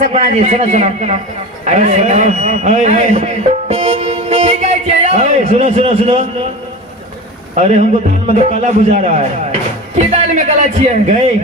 सपना जी सुनो सुनो अरे सुनो सुनो सुनो अरे हमको दाल में काला बुझा रहा है की दाल में काला छिए गई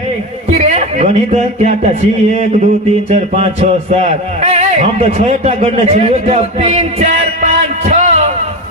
की रे गणित क्या टा छी 1 2 3 4 5 6 7 हम तो 6 टा गणने छी 1 2 3 4 5 6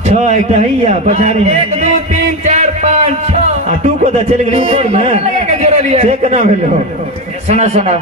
6 एकटा हैया पछाड़ी 1 2 3 4 5 6 आ तू को त चल गेली ऊपर में से केना भेलो सुनो सुनो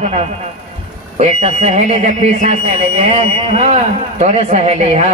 एक सहेली जब पीछा सहेली है हां तोरे सहेली हो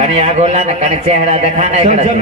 कनी आगोला न कनी चेहरा दिखाना है चल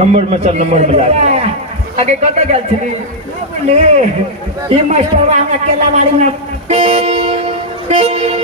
नंबर में चल नंबर में लाग आगे कत गेल छी बोले ई मास्टर हमरा केला वाली में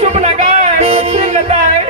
चुप ना गए सुन लेता है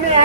मेरे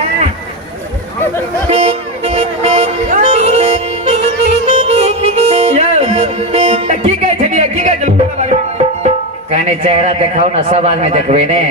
यार ठीक है छबिया ठीक है चल कनी चेहरा दिखाओ ना सब आदमी देखबे ने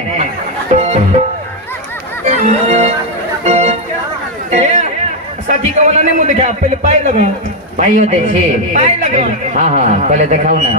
साथी का वाला नहीं मुंह दिखा पहले पाई लगाओ पाइयो दे छी पाई लगाओ हां हां पहले दिखाओ ना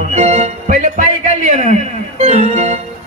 पहले पाई कर लिया ना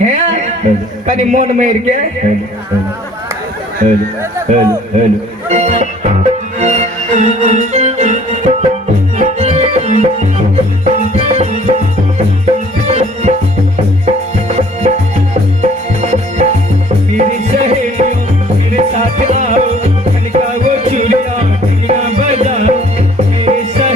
है कनी मन मेर के हेलो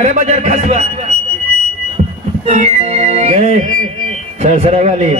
अरे बाजार खसुआ गए सरसरा वाली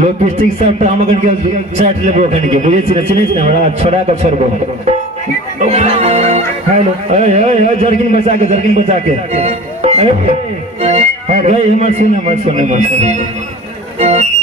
लिपस्टिक सब तो हम के चाट लेबो खन के बुझे छी चिने छी हमरा छोड़ा के छोड़बो हेलो ए जर्किन बचा के हां गए हमर सुन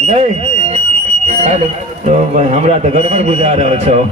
गए हेलो तो भाई हमरा तो गड़बड़ बुझा रहल छौ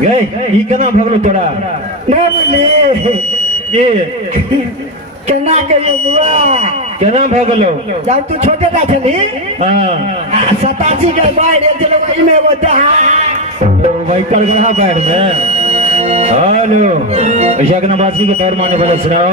गए ई केना भगलो तोरा ना बोले के केना कहियो बुआ केना भगलो जब तू छोटे था छली हां 87 के बाढ़ चलो वही में वो दहा भाई करगढ़ा बाढ़ में हेलो यज्ञवासी के पैर माने वाले सुनाओ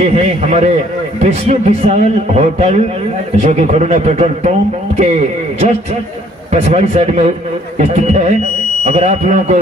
ये है हमारे विष्णु विशाल होटल जो कि खड़ूना पेट्रोल पंप के जस्ट पसवाड़ी साइड में स्थित है। अगर आप लोगों को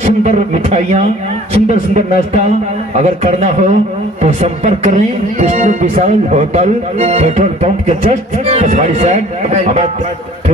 सुंदर मिठाइयाँ सुंदर नाश्ता अगर करना हो तो संपर्क करें विष्णु विशाल होटल पेट्रोल पंप के जस्ट पसवाड़ी साइड। हमारा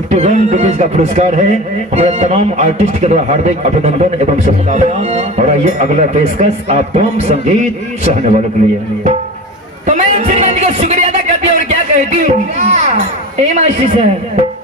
51 रुपीज का पुरस्कार है। हमारे तमाम आर्टिस्ट के द्वारा हार्दिक अभिनंदन एवं शुभकामना। और ये अगला पेशकश आप तमाम संगीत चाहने वालों के लिए। तो मैं श्रीमती का शुक्रिया अदा करती हूँ और क्या कहती हूँ ए मास्टर सर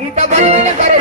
ई तो बड़ी करे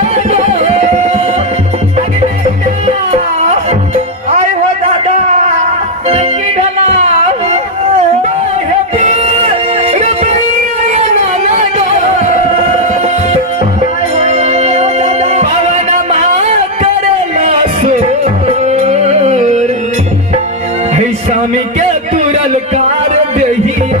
स्वामी के तुरल कार देहिया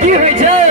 की होइ छै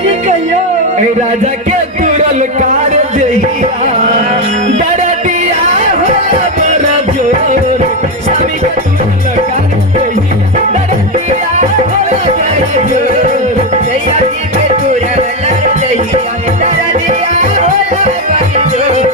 की कहियो ए राजा के तुरल कार देहिया दरदिया हो बड़ा जोर स्वामी के तुरल कार देहिया दरदिया हो बड़ा जोर जैया जी के तुरल कार देहिया दरदिया हो बड़ा जोर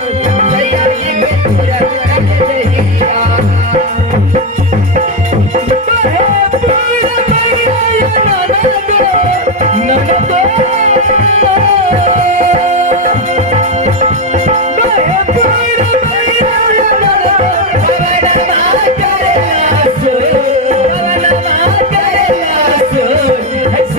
जैया जी के तुरल कार देहिया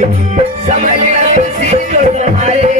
संभलना उसी को संभाले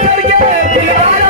संभल जाए दिल वाले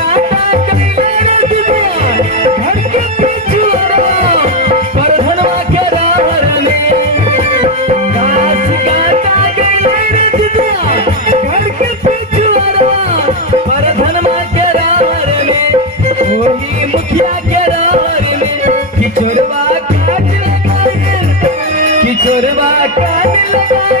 किचोरवा काट लगाए